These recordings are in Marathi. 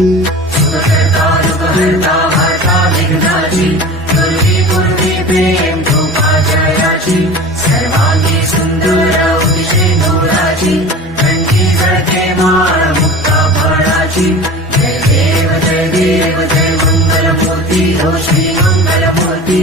सुखकर्ता रूपहर्ता हर्ता विघ्नाची दुर्वी दुर्वी प्रेम कृपा जयाची सर्वांगी सुंदर अतिशय नूराची कंठी जळके माळ मुक्ता फळाची जय देव जय मंगलमूर्ती हो श्री मंगलमूर्ती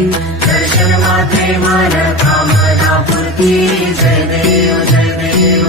दर्शन मात्रे मन कामना पूर्ती जय देव जय देव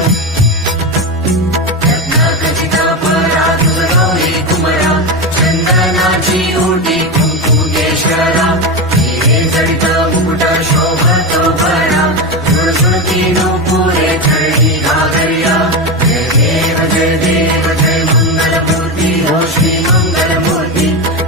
रत्नाखचिता परा तुझगौरी कुमरा चंदनाची ओटी कुंकू केशरा हिरे जडित मुकुट शोभत भरा झुळझुळती नूपुरे चढी घागरिया जय जय मंगलमूर्ती हो श्री मंगलमूर्ती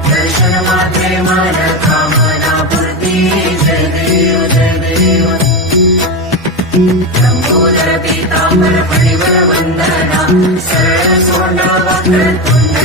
दर्शन मात्रे मन कामना पूर्ती जय देव जय देव लंबोदर पीतांबर फणिवर वंदना सरळ सोंड वक्र तुंड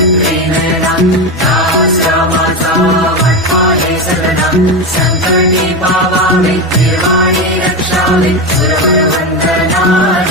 नयना दास रामाचा वाटपाहे सदना संकटी पावावे निर्वाणी रक्षावे सुरवर वंदना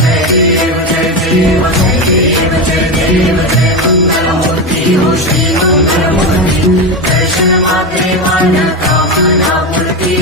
जय देव जय देव जय देव जय देव जय मंगलमूर्ती हो श्री मंगलमूर्ती दर्शन मात्रे मन कामना पूर्ती